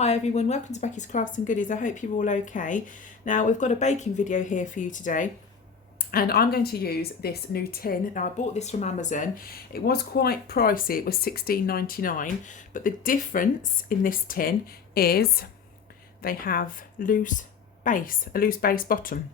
Hi everyone, welcome to Becky's Crafts and Goodies. I hope you're all okay. Now we've got a baking video here for you today and I'm going to use this new tin. Now I bought this from Amazon. It was quite pricey, it was $16.99, but the difference in this tin is they have a loose base bottom.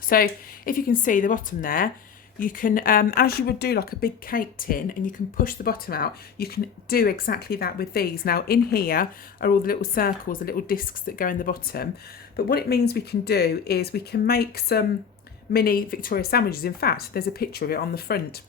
So if you can see the bottom there, you can, as you would do like a big cake tin, and you can push the bottom out, you can do exactly that with these. Now in here are all the little circles, the little discs that go in the bottom. But what it means we can do is we can make some mini Victoria sandwiches. In fact, there's a picture of it on the front.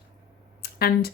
And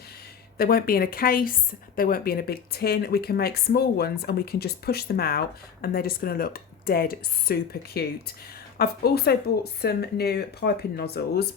they won't be in a case, they won't be in a big tin. We can make small ones and we can just push them out and they're just going to look dead super cute. I've also bought some new piping nozzles.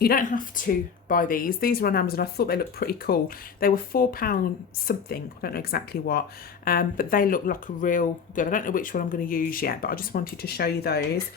You don't have to buy these. These were on Amazon. I thought they looked pretty cool. They were £4 something. I don't know exactly what, but they look like a real good. I don't know which one I'm going to use yet, but I just wanted to show you those.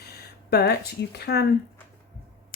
But you can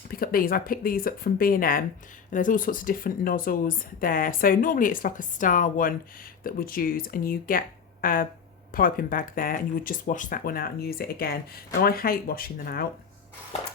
pick up these. I picked these up from B&M, and there's all sorts of different nozzles there. So normally it's like a star one that would use, and you get a piping bag there, and you would just wash that one out and use it again. Now I hate washing them out.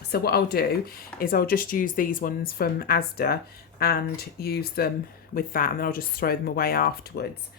So what I'll do is I'll just use these ones from Asda and use them with that, and then I'll just throw them away afterwards.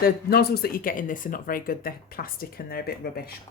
The nozzles that you get in this are not very good. They're plastic and they're a bit rubbish.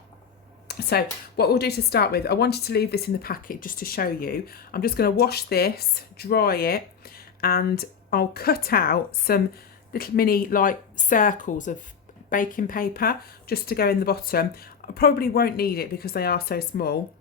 So what we'll do to start with, I wanted to leave this in the packet just to show you. I'm just going to wash this, dry it, and I'll cut out some little mini like circles of baking paper just to go in the bottom. I probably won't need it because they are so small,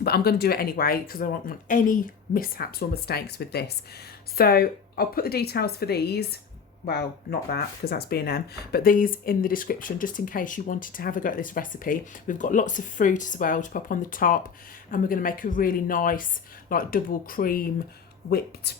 but I'm going to do it anyway because I don't want any mishaps or mistakes with this. So I'll put the details for these, well, not that because that's B&M, but these in the description just in case you wanted to have a go at this recipe. We've got lots of fruit as well to pop on the top, and we're going to make a really nice like double cream whipped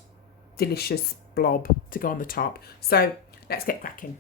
delicious blob to go on the top. So let's get cracking.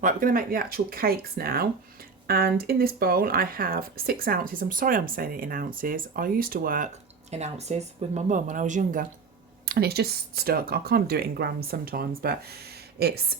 Right, we're going to make the actual cakes now. And in this bowl I have 6 ounces. I'm sorry I'm saying it in ounces. I used to work in ounces with my mum when I was younger, and it's just stuck. I can't do it in grams sometimes, but it's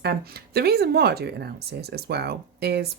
the reason why I do it in ounces as well is,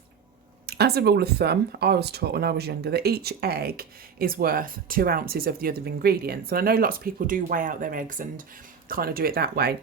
as a rule of thumb, I was taught when I was younger that each egg is worth 2 ounces of the other ingredients. And I know lots of people do weigh out their eggs and kind of do it that way.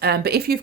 But if you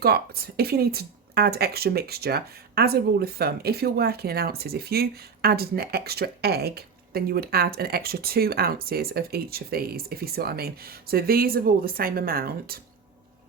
need to add extra mixture, as a rule of thumb, if you're working in ounces, if you added an extra egg, then you would add an extra 2 ounces of each of these, if you see what I mean. So these are all the same amount.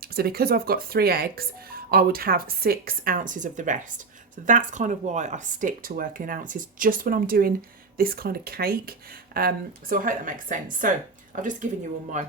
So because I've got 3 eggs, I would have 6 ounces of the rest. So that's kind of why I stick to working in ounces just when I'm doing this kind of cake. So I hope that makes sense. So I've just given you all my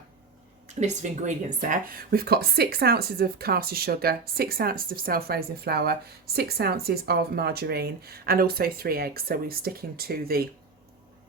list of ingredients there. We've got 6 ounces of caster sugar, 6 ounces of self-raising flour, 6 ounces of margarine, and also 3 eggs. So we're sticking to the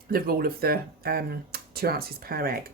rule of the 2 ounces per egg.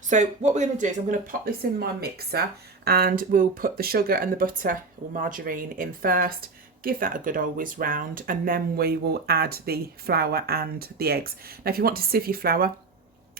So what we're going to do is I'm going to pop this in my mixer, and we'll put the sugar and the butter or margarine in first, give that a good old whiz round, and then we will add the flour and the eggs. Now if you want to sieve your flour,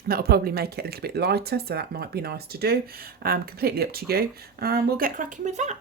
that'll probably make it a little bit lighter, so that might be nice to do. Completely up to you. We'll get cracking with that.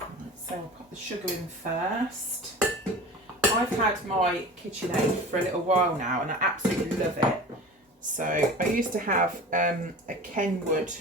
Right, so I'll pop the sugar in first. I've had my KitchenAid for a little while now and I absolutely love it. So I used to have a Kenwood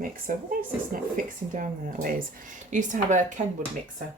mixer. Why is this not fixing down there? Oh, it is. I used to have a Kenwood mixer.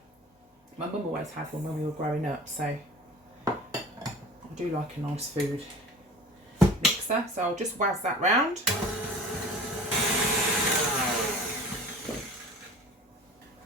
My mum always had one when we were growing up, so I do like a nice food mixer. So I'll just wazz that round.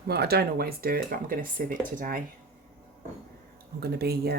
Well, I don't always do it, but I'm going to sieve it today. I'm going to be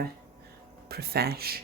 profesh.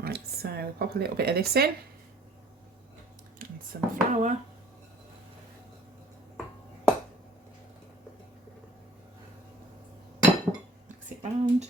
Right, so pop a little bit of this in and some flour. Mix it round.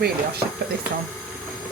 Really, I should put this on.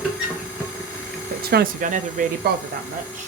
But to be honest with you, I never really bother that much.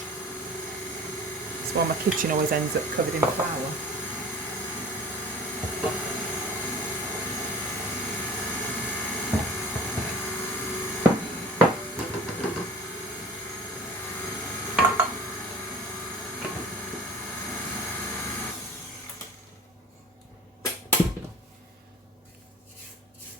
That's why my kitchen always ends up covered in flour.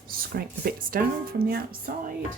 Scrape the bits down from the outside.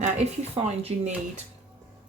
Now, if you find you need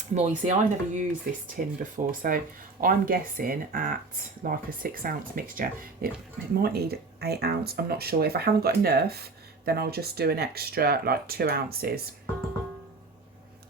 more, you see, I never used this tin before, so I'm guessing at like a 6 ounce mixture. It might need 8 ounce, I'm not sure. If I haven't got enough, then I'll just do an extra like 2 ounces.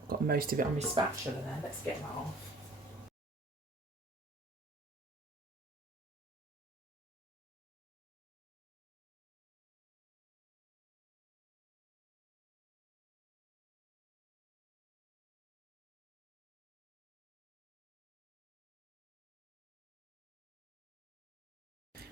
Got most of it on my spatula there, let's get that off.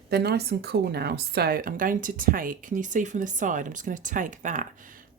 They're nice and cool now, so I'm going to take, can you see from the side, I'm just going to take that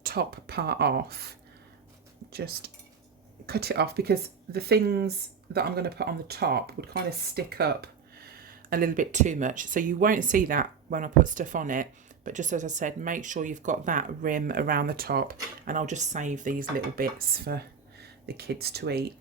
top part off. Just cut it off because the things that I'm going to put on the top would kind of stick up a little bit too much. So you won't see that when I put stuff on it, but just as I said, make sure you've got that rim around the top, and I'll just save these little bits for the kids to eat.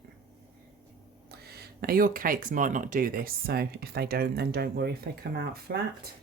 Now your cakes might not do this, so if they don't, then don't worry if they come out flat.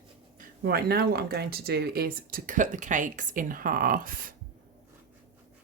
Right, now what I'm going to do is to cut the cakes in half.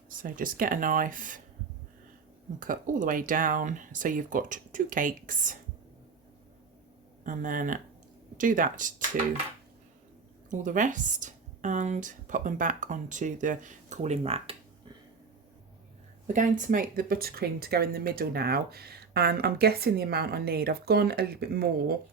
So just get a knife and cut all the way down so you've got 2 cakes, and then do that to all the rest and pop them back onto the cooling rack. We're going to make the buttercream to go in the middle now, and I'm guessing the amount I need. I've gone a little bit more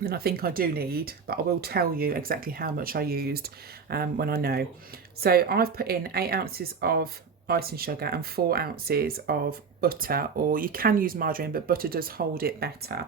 than I think I do need, but I will tell you exactly how much I used when I know. So I've put in 8 ounces of icing sugar and 4 ounces of butter, or you can use margarine, but butter does hold it better.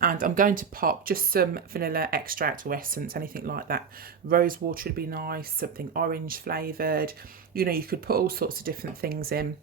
And I'm going to pop just some vanilla extract or essence, anything like that. Rose water would be nice, something orange flavoured. You know, you could put all sorts of different things in.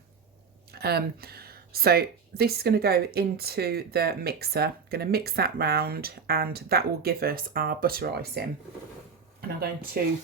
So this is going to go into the mixer. I'm going to mix that round, and that will give us our butter icing. And I'm going to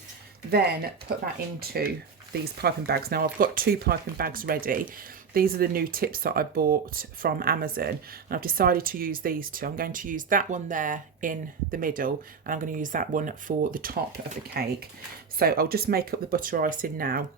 then put that into these piping bags. Now I've got 2 piping bags ready. These are the new tips that I bought from Amazon, and I've decided to use these 2. I'm going to use that one there in the middle, and I'm going to use that one for the top of the cake. So I'll just make up the butter icing now.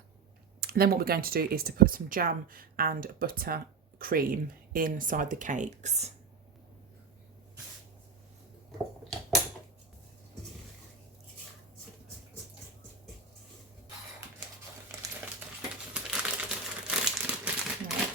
And then what we're going to do is to put some jam and butter cream inside the cakes.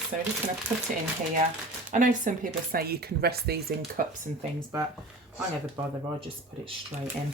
So I'm just going to put it in here. I know some people say you can rest these in cups and things, but I never bother. I just put it straight in.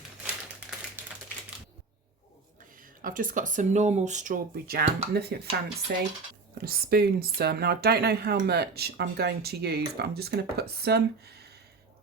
I've just got some normal strawberry jam, nothing fancy. I'm going to spoon some. Now I don't know how much I'm going to use, but I'm just going to put some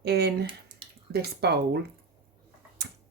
in this bowl,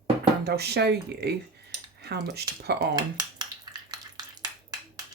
and I'll show you how much to put on.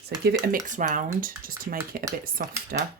So give it a mix round just to make it a bit softer.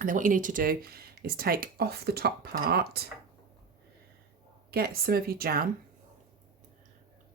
And then what you need to do is take off the top part, get some of your jam,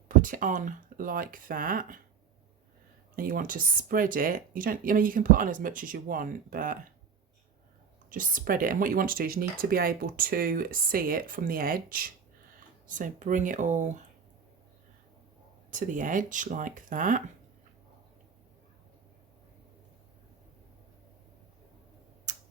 put it on like that, and you want to spread it. I mean, you can put on as much as you want, but just spread it. And what you want to do is you need to be able to see it from the edge. So bring it all to the edge like that.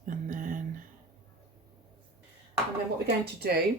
And then what we're going to do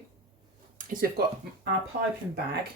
is we've got our piping bag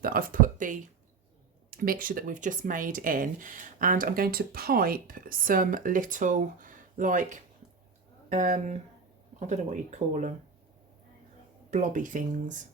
that I've put the mixture that we've just made in, and I'm going to pipe some little, like, I don't know what you'd call them, blobby things.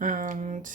And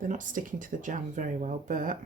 they're not sticking to the jam very well, but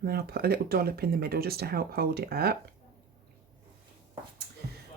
and then I'll put a little dollop in the middle just to help hold it up.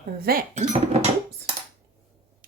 And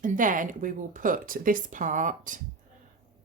then we will put this part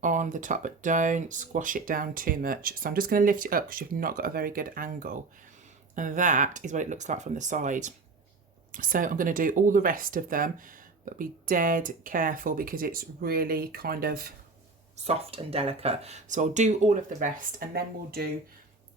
on the top, but don't squash it down too much. So I'm just going to lift it up because you've not got a very good angle. And that is what it looks like from the side. So I'm going to do all the rest of them, but be dead careful because it's really kind of soft and delicate. So I'll do all of the rest and then we'll do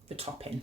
the topping.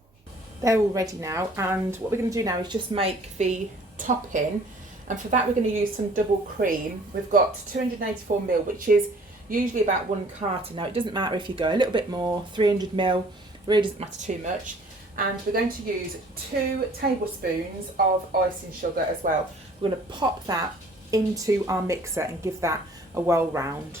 They're all ready now, and what we're going to do now is just make the topping, and for that we're going to use some double cream. We've got 284ml, which is usually about 1 carton. Now it doesn't matter if you go a little bit more, 300ml, really doesn't matter too much. And we're going to use 2 tablespoons of icing sugar as well. We're going to pop that into our mixer and give that a whirl round.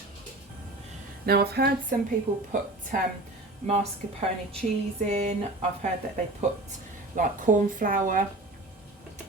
Now I've heard some people put mascarpone cheese in. I've heard that they put like corn flour,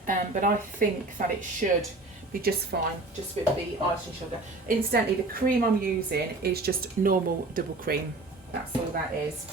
but I think that it should be just fine just with the icing sugar. Incidentally, the cream I'm using is just normal double cream. That's all that is.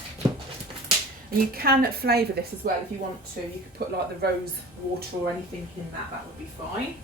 And you can flavour this as well if you want to. You could put like the rose water or anything in that, that would be fine.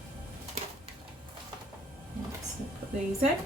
Let's put these in.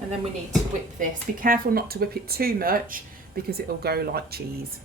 And then we need to whip this. Be careful not to whip it too much because it'll go like cheese.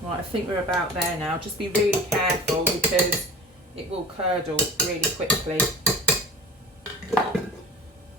Right, I think we're about there now. Just be really careful because it will curdle really quickly.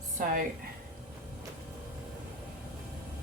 So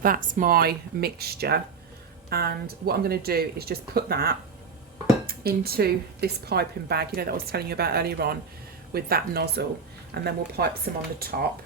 that's my mixture, and what I'm going to do is just put that into this piping bag, you know, that I was telling you about earlier on with that nozzle, and then we'll pipe some on the top.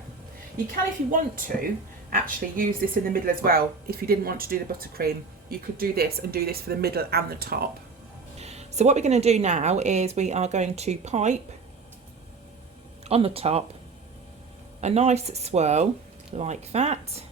You can, if you want to, actually use this in the middle as well. If you didn't want to do the buttercream, you could do this and do this for the middle and the top. So what we're going to do now is we are going to pipe on the top a nice swirl like that,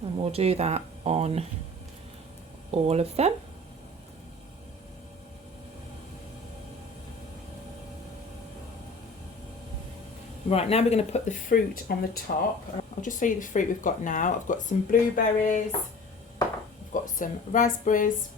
and we'll do that on all of them. Right, now we're going to put the fruit on the top. I'll just show you the fruit we've got now. I've got some blueberries, I've got some raspberries,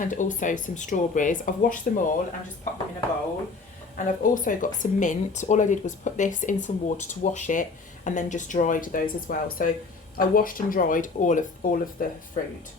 and also some strawberries. I've washed them all and just popped them in a bowl. And I've also got some mint. All I did was put this in some water to wash it and then just dried those as well. So I washed and dried all of the fruit.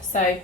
So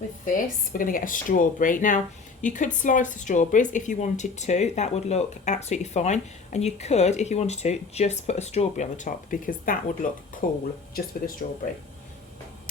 with this, we're going to get a strawberry. Now, you could slice the strawberries if you wanted to. That would look absolutely fine. And you could, if you wanted to, just put a strawberry on the top because that would look cool just with a strawberry.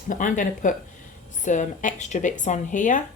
But I'm going to put some extra bits on here.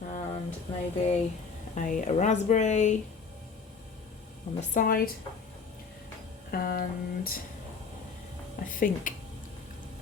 And maybe a raspberry on the side, and I think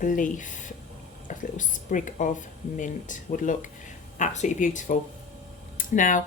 a leaf, a little sprig of mint would look absolutely beautiful. Now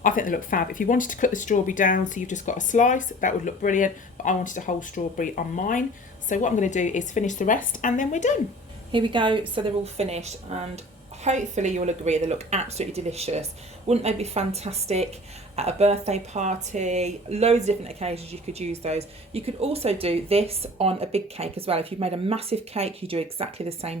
I think they look fab. If you wanted to cut the strawberry down so you've just got a slice, that would look brilliant, but I wanted a whole strawberry on mine. So what I'm going to do is finish the rest and then we're done. Here we go, so they're all finished, and hopefully you'll agree they look absolutely delicious. Wouldn't they be fantastic at a birthday party? Loads of different occasions you could use those. You could also do this on a big cake as well. If you've made a massive cake, you do exactly the same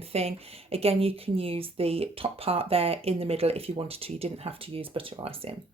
thing. Again, you can use the top part there in the middle if you wanted to. You didn't have to use butter icing.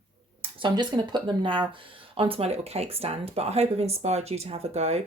So I'm just going to put them now onto my little cake stand, but I hope I've inspired you to have a go.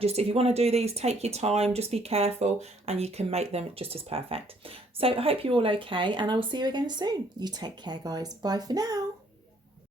Just if you want to do these, take your time, just be careful, and you can make them just as perfect. So I hope you're all okay, and I will see you again soon. You take care, guys. Bye for now.